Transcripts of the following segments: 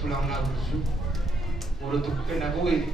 tulang nagusuk. Urutuk pinagui.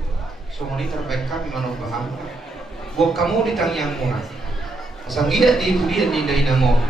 Sumoni terbekat mano baham. Buat kamu ditangyang mo na. Asang gila di kudian di dahina mo.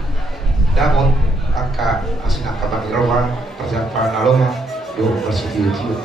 Dapat aka masih nak kabagirawa persiapan aloma do bersih-bersih.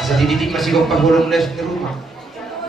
Asa dididik masih kau pahulung des di rumah.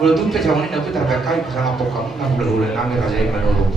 Udah tuh pecawan ini tapi terbekai pasang apa kamu nak udah nami raja manolo.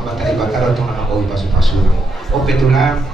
Apa tadi bakal atau anak oi pasu-pasu. Oh betulan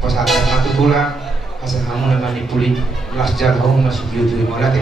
pasatan aku tulang. Asa kamu memang dipuli las jar kamu masih beauty malate.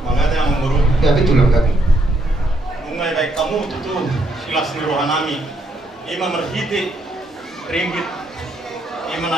Makanya yang mengurung. Ya betulan kami. Mungai baik kamu tuh silas ni rohanami. Ima merhiti ringgit. Ima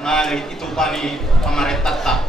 na itu pani pamaretata.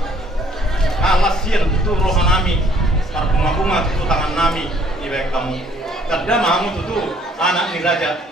Alasian itu rohanami. Par bunga-bunga itu tangan nami di baik kamu. Kada mamu tuh anak ni raja.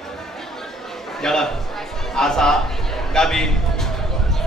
Jalan asa gabi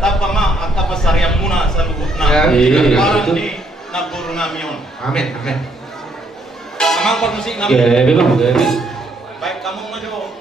tapama atapa sariam muna saluhutna. Parang di naburu namion. Amin, amin. Amang permusik nami. Gabi bang, gabi. Baik kamu ngajo.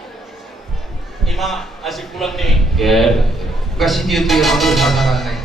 Ima asik pulang nih. Gabi. Kasih dia tuh yang aku sasaran naik.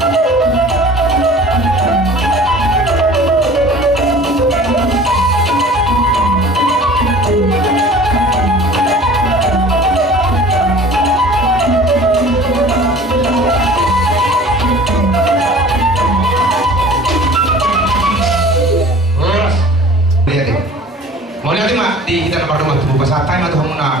Di kita dapat rumah tubuh pasatan atau mana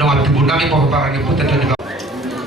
dengan kebun kami pembaran di putar dan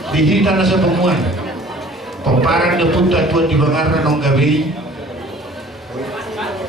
di hita nasa pemuan pembaran di putar tuan di bangaran nong gabi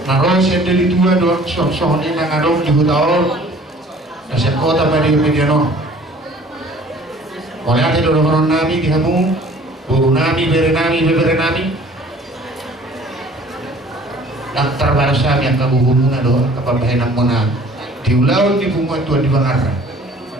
naron sendiri tua doang soh ni nangadong di hutaor nasa kota pada mediano oleh ada dorong nami di kamu buru nami bere nami daktar barasa yang kamu hubungan doa kepabahenan mona di ulau di bunga tua di bangar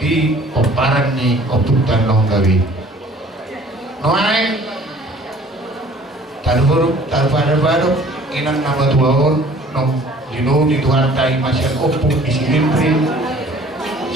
di peparan ni oputan long gawi noai taruh baru inang nama tuaon nong dino di tuan tai masih opung di sini prin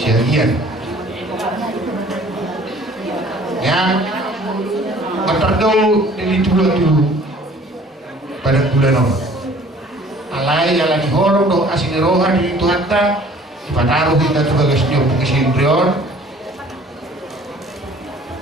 seharian ya matardau di tua dulu pada bulan nomor alai jalan horong do asini roha di tuan ta ipataruh kita juga gesnyo pengisimbrion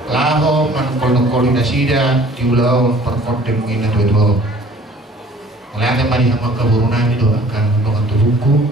laho manukol na sida di ulau perkodem ngina dua oleh anda mari sama kaburu nami do akan dengan tubuhku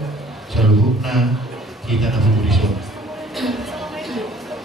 seluruhna kita na fuguriso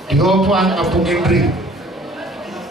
di hopuan kapung gendri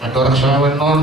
ada orang sawan non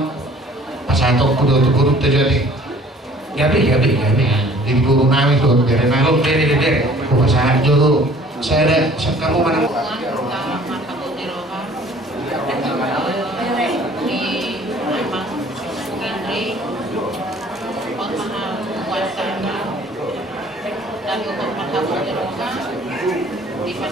pasatok kudo tukurut terjadi Gabi jadi guru nami tuh bere nalo bere bahasa jo saya ada kamu mana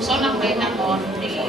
sonang may namon di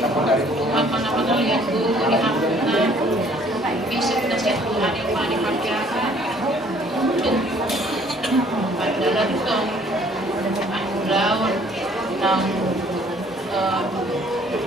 Apa-apa lihat dulu di hapuna bisa kita siap Tuhan yang mana dipakai untuk adalah itu aku lawan nang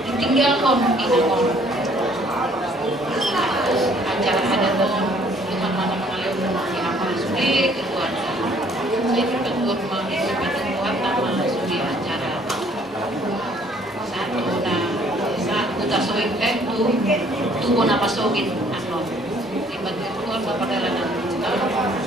ditinggalkan di dalam acara ada dalam dengan mana mengalir di apa sudah keluarga saya juga buat menghidupkan Tuhan nama sudah acara satu saat kita soin tuh apa sogin ano ibadah Tuhan bapak dalam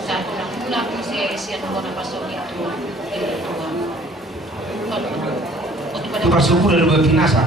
satu pulang siap apa sogin tuh Tuhan Tukar suku dari dua pinasa.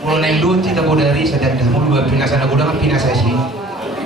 Mulai naik dua kita bodari sadar dah mulu dua pinasa nak udah pinasa sih.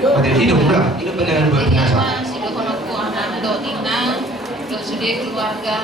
Padahal hidup benar dua pinasa. Sudah kono kuanan do tina do sudah keluarga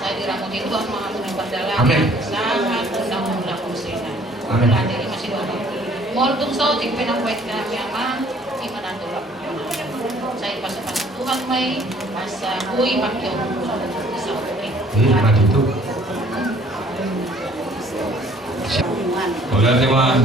saya diramuti Tuhan maha berdalam. Amin. Sangat undang-undang kusena. Amin. Jadi masih doa. Mau tung sau tik penang kuat kami ama iman antara. Saya pas Tuhan mai masa kui pakyo. Mati itu. Oleh teman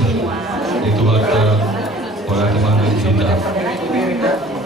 itu kata oleh teman kita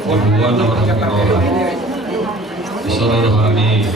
hubungan orang orang disuruh kami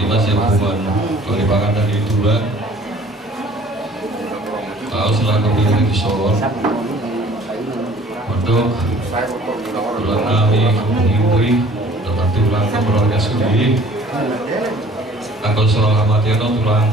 di masa hubungan kelimpangan dari Tuhan kau selalu pilih di Solo untuk tulang kami Indri dan tulang keluarga sendiri Angkau surah Hamatiano tulang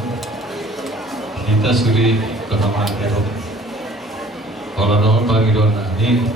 kita suri kenamaan itu kalau dong pagi doang nani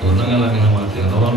orang ngalami Hamatiano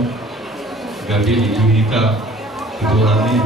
gabi di kita itu nani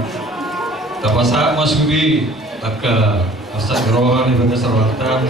tapasa masuri taka asa gerohan ibadah sarwata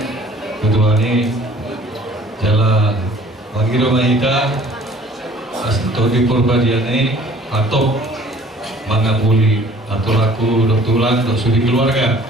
itu nani jala pagi doang kita asto di purbadiane atau mangabuli atau laku dok tulang dok sudi keluarga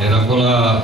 ya pula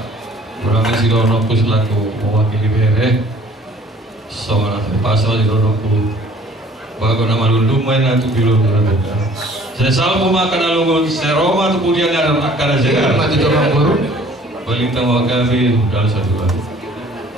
orang si donoku selaku mewakili bere soal pasal di donoku bago nama lundum main atau bilu saya salah makan alungun seroma atau kemudian ada akar aja Mati itu orang guru. paling tahu gabi dalam satu hari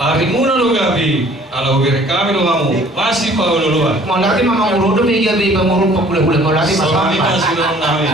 hari muna lo gabi ala ubire kami lo kamu masih pau lo luar Mau nanti mama guru tu pergi gabi pemurung populer mau nanti Selama masalah. kita sudah kami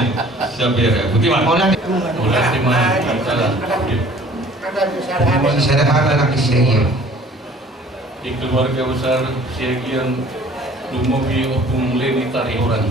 siapa ya putih Mau nanti mulai di mana kita masih sederhana nak isinya. di keluarga besar Siagian Dumobi Opung Leni Tarihoran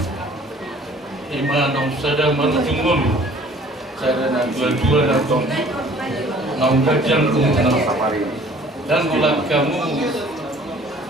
Ima nong sada marujung mulu sada na dua-dua na tong nong gajang kumuna dan ulat kamu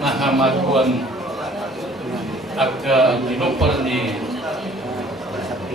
nahamakuan agak dinopar ni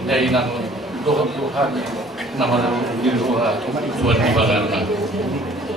dari nang doha nama di doha tuan di bagarna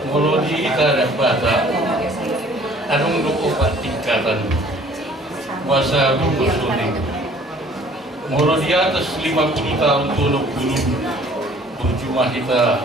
mulu di ita bata anong luko patingkatan masa bumusuling mulu di atas 50 tahun tulog dulu berjumlah kita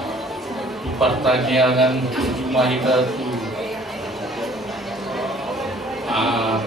di pertanyaan berjumlah kita tu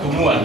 kumuan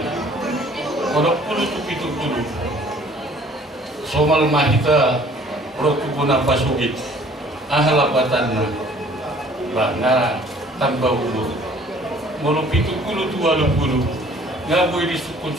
kalau puluh tu pitu dulu somal mahita roku guna pasugit ahalapatan na banga tambah umur mulu pitu puluh dua puluh ngaboy di sukun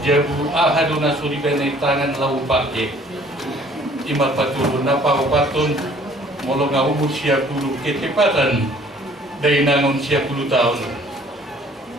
jabu ahaduna suri benay tangan lau pake ima patulun na paupatun mulu nga umur siya puluh ketepatan dari nangon siya 10 tahun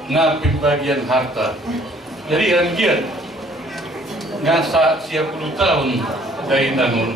nga pembagian harta jadi hanggian nga saat siya 10 tahun dari nangon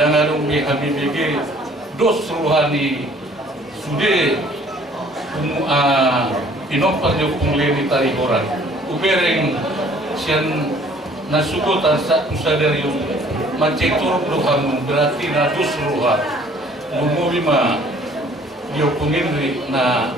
dan ngarong mi habibigi dos ruhani sude pinopar niyo kung Leni Tarihoran ubereng siyan nasugotan sa usadar yung macetur ruhamu berarti na dos ruha lumuwi ma diyo pungin na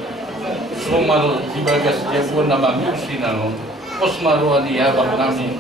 somal di bagas jabuan na mangyusi na no posmaruan ni abang namin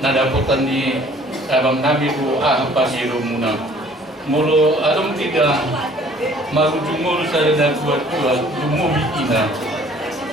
nadaputan ni abang namin ko pagiro muna mulo adong tidak marujung mulu sa na kuat-kuat lumuwi ina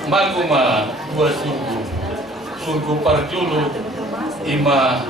maguma dua sugu parjulu ima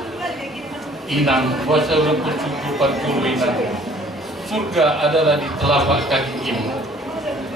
inang kuasa urang kucuku parkulu inang. Surga adalah di telapak kaki ibu.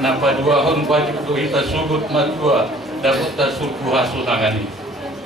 Napa dua hon wajib do hita sugut matua dapat tasurku hasunangani.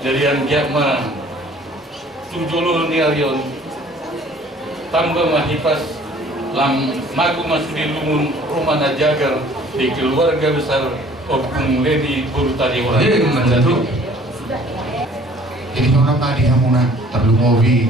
Jadi yang dia mah tujulul nialion tambah mahipas lam magu masih di lumun rumah najagar di keluarga besar Opung Leni Buru tadi orang. Jadi orang tadi hamuna terlumovi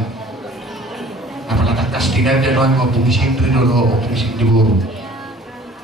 apalagi kas tidak ada doang Opung Sindri dulu Opung Sindri Buru.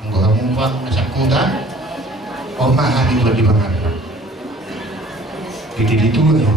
Enggak mumpah masak kuda, omah hari itu di Bangka. Jadi itu ya.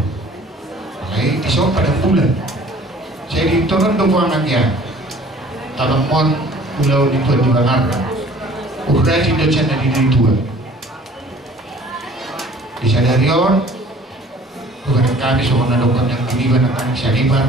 Mulai besok pada bulan. Saya diturun dua anaknya. Talemon pulau itu di Bangka. Udah tidak cina di itu. Disadarion, bukan kami semua dokter yang ini benar kami sanibar.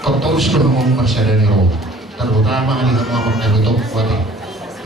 Kau terus berumur bersadari roh. Terutama di rumah orang itu buat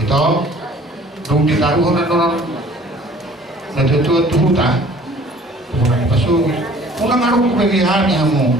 itu dong ditaruh orang nanti itu hutang orang pasung ulang arung bagi hari kamu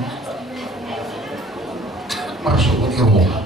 masuk ke rumah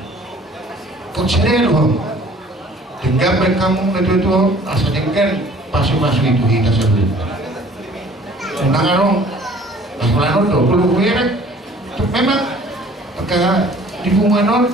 pun sedih tinggal kamu nanti itu asal dengan pasung itu kita sebelum ulang arung asal itu perlu kuirak memang perkara di bunga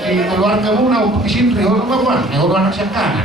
di keluarga mu na Sindri orang apa? Orang anak siapa?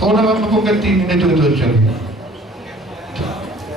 Orang apa pun ganti ini itu.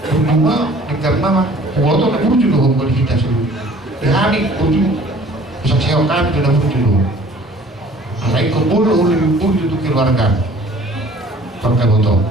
Semua dekat mama. Waktu nak bujuk dulu kalau kita sebelum. Hari bujuk. Bisa sewa kami sudah bujuk dulu. Alai kumpul orang bujuk tu keluarga. Perkai botol.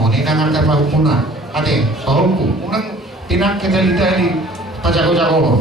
Oh ni nak angkat bahu punah. Ade, bahuku. Unang tinak kita di pajago-jago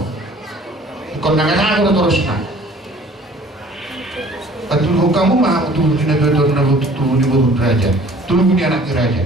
kondangan aku terus nak aduh kamu mah tuh di bawah raja tuh di anak raja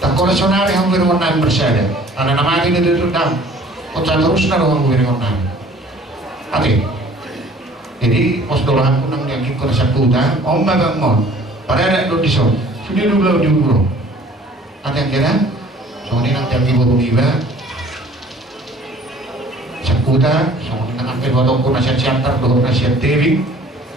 tak koleksioner yang berwarna bersada ada nama ini itu dah kota terus nak orang berwarna ade jadi pos dolar aku nang yang kita sakuta om bang mon pada ada do dison sudah dulu di buro ada yang kira soalnya nang jadi buru niba sakuta soalnya nang ambil wadong ko nasihat siantar doon nasihat Dewi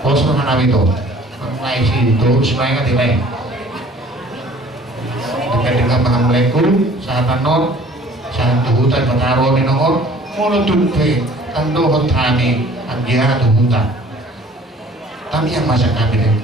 pos naman namin ito mulai si terus naik nggak lain dengan Assalamualaikum saat non saat hutan pataro ni nongor mono tupe tando hotani anggia hutan kami yang masa kami deh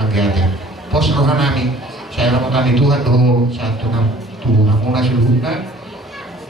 anggia pos rohanami saya ramadhan di Tuhan doh satu enam Tuhan muna sulhuna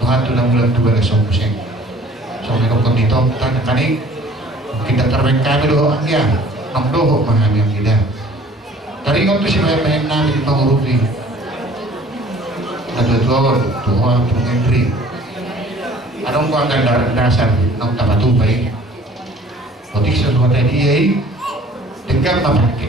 Tuhan tu bulan tu beresong pusing soalnya kalau di top tanya kani kita terbaik kami doh anggia nom doh mahami yang tidak tadi kau tu si banyak nabi di pengurupi ada Tuhan pengembri ada orang akan dasar nom tabatu baik otik sesuatu tadi dengan pakai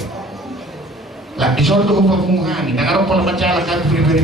lah di soal itu pembunuhan ini nggak pola macalah kan pribadi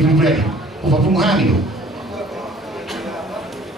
pembunuhan itu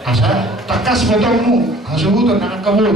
asal takas betonmu hasubutan nak kabur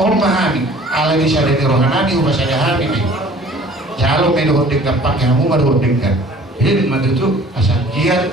orang pahami ala di sana di rohanani ubah saja hami nih jalo medo dengan pakai kamu baru dengan ini matu asal giat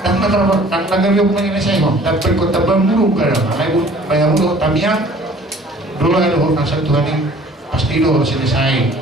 dan nagawin mo na sa iyo dapat ko tabang mulu ka ay bayang mulu tamiang dulu ada nasa Tuhan yang pasti do selesai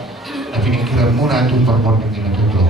tapi pikiran muna itu performing itu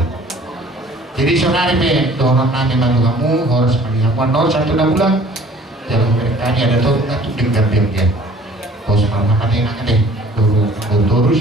jadi sonari me donon nami malu kamu harus melihat nol 1 bulan jalan mereka ini ada tuh ngatu dengar dia bos malam enak deh terus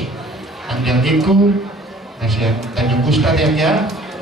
anjang iku nasihat Tanjung Kusta dia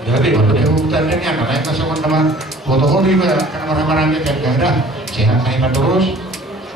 jadi waktu hutan ini anak lain sama teman foto holi karena marah-marah dia tiap daerah sehat saya terus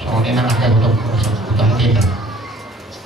soalnya anak kayak foto hutan kita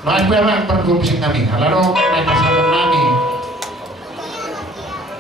naik berapa perlu musik kami lalu naik pasal kami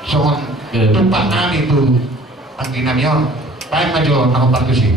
soal tumpah kami itu angginamion baik maju nama partusi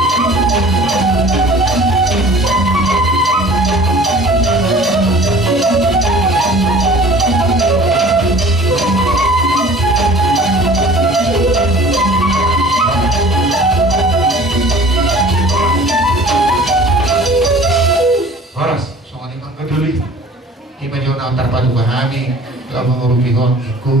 antar padu pahami lama ngurupihon iku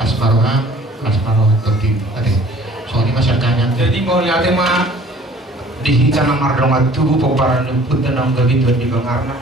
asmaroham tertib ade soalnya masyarakat jadi mau lihat mah dihitan nomor dongat tubuh peparan pun tenang gabituan di bangarna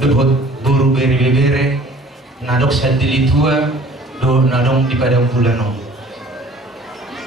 debot buru bere nadok sadili tua do nadong di padang pulano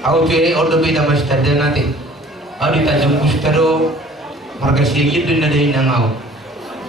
au pe ordo beda mas tada nanti au di Tanjung Kustado marga siegit dun nada inangau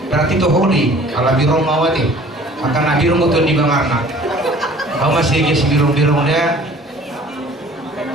berarti to holi ala birong mawati akan nabirong utun di bangarna au masih siegit birong dia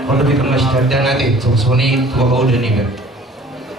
ordo beda mas tada nanti soni tua kau dan iba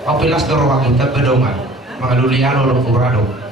au pelas doro aku tabedongan mangaluliano lo kurado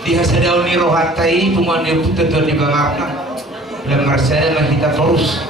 dia sedau ni rohatai pumane puteton di bangarna lemar sada mah kita terus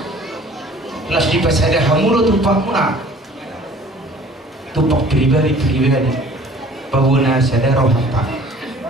las di pasada hamulo tupak muna tupak pribadi pabuna sada rohata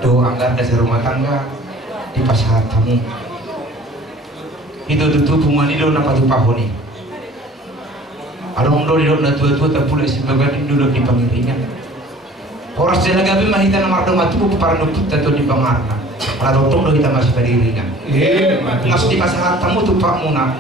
do anggar dasar rumah tangga di pasar tamu itu tutup pumani do napa tupahoni along do na tua tapula sebagai dulu di pangiringan horas jala gabi mah kita nomor do matu para nuput tato di bangarna para dotong do kita masih beriringan nas di pasar tamu tupak muna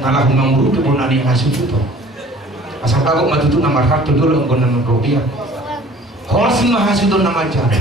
ngalah manguru tu bona ni hasil tu asal kagok matu tu nomor kartu dulu nggon nomor rupiah horas mah hasil tu nama cara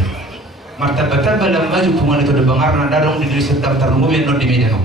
martabatan balam maju puman itu de bangarna dadong di diri daftar umum no di medano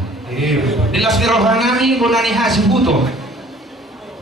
di las di rohanami bona ni hasil tu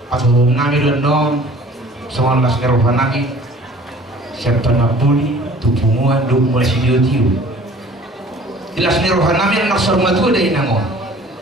atau nami don soal las di rohanami siapa napuli tupumuan do mulai sidio tiu ilas ni rohanami nak sorma tu ada inangon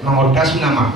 mangodas nama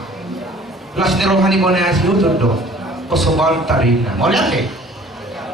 las ni rohani kone asiu do kosobal tarina molake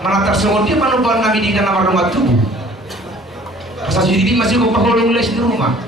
mana tersebut dia manuban nami di dalam rumah tubuh asal jadi masih kau paholong les di rumah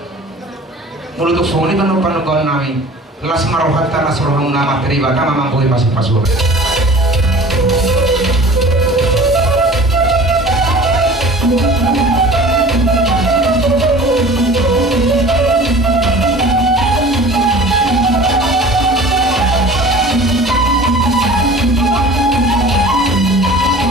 mulut soni manuban nami las marohata las rohang nama teribata mamang boleh masuk pasur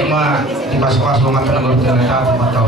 dia mah di pas-pas lo mata nama berita atau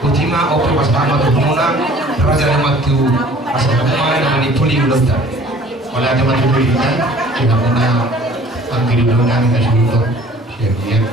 kucima opo pas pama tu pemuna raja nama tu asal nama nama ni puli ulang tak oleh ada mati puli kan kita muna angkiri ulang kami kasih ulang siap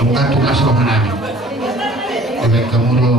bukan tugas rohani lebih kamu lo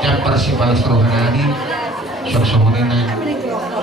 japar si balas rohani sok-sokonina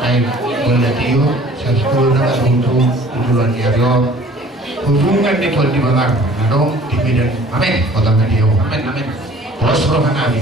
air belatio sesuatu dengan untuk tujuan dia hubungan di Tuhan di Bangar, dong di Medan, amin, kota Medio, Amin, amin. Bos rohani,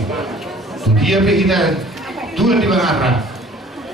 tu dia be kita Tuhan di Bangar,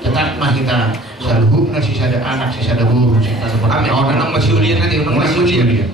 tetap mah kita selalu nasi sada anak, si sada guru, si sada Amin. Orang masih ulian nanti, orang masih ulian.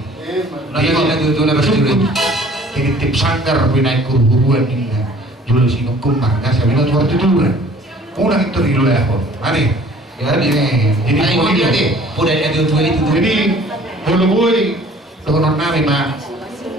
Nanti itu masih ulian. Jadi tip sangkar binaik hubungan ini, jual si nukum mangga, saya bilang tuh tujuan, udah itu di luar aku, ani. Ya, Jadi ayo dia deh. Udah itu itu. Jadi hulu boy donon nami ma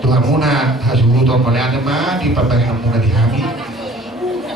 Tuhan muna hasulu to male ada ma di pabangan muna di hami.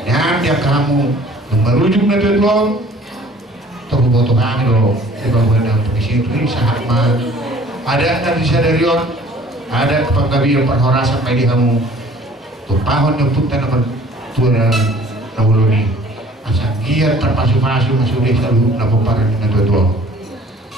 Ya dia kamu merujuk na tuh to boto kami lo di bawah dalam polisi itu sahat ma ada dari sadarion ada penggabian perhorasan mai di kamu tuh pahon nyebut tanah tuan nawuluni asa giat terpasu-pasu masuk di selalu na paparan na tuh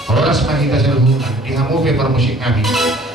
Horas mahita sa luhunan, di hamo pe para musik kami.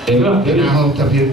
Di naho tapi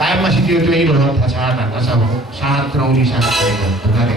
tayo masih tiyo-tiyo ilo at asahan, asahan, sahat na uli sahat kayo. Benar